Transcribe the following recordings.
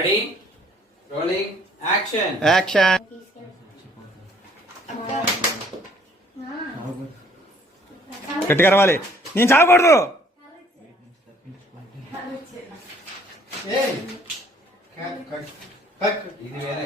Ready rolling action. Action. గట్టిగా రావాలి. నేను చావకూడదు.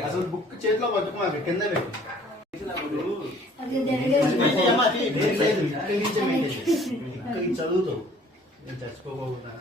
అసలు బుక్ చేతిలో పట్టుకున్నాక కింద చదువుతావు. నేను చచ్చిపోబోతున్నా,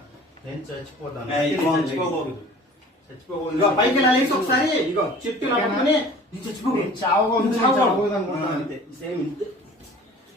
నేను చచ్చిపోతాను, చచ్చిపోబోదు పైకి లేచి ఒకసారి ఇగో చెట్టు చావబోదు అనుకుంటున్నాను. అంతే సేమ్ ఇంతే.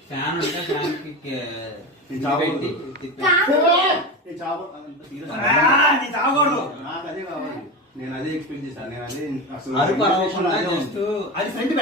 ఫ్యాన్ ఉంటే ఫ్యాన్ కి చావకూడదు. నాకు అదే కావాలి. నేను అదే ఎక్స్పెక్ట్ చేశాను. నేను అదే అసలు అది ఫ్రెండ్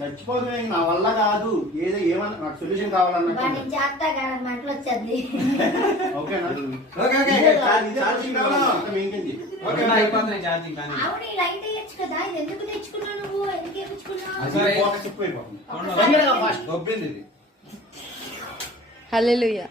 చచ్చిపోతుంది. నా వల్ల కాదు. ఏదో ఏమన్నా నాకు సొల్యూషన్ కావాలన్నా ఓకేనా? హల్లెలూయా.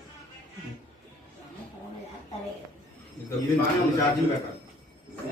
ఇది బాగానే ఉంది. ఛార్జింగ్ పెట్టాలి.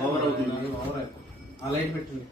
ఓవర్ అవుతుంది. ఆ లైట్ పెట్టండి.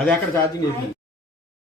అది అక్కడ ఛార్జింగ్ అయిపోయింది.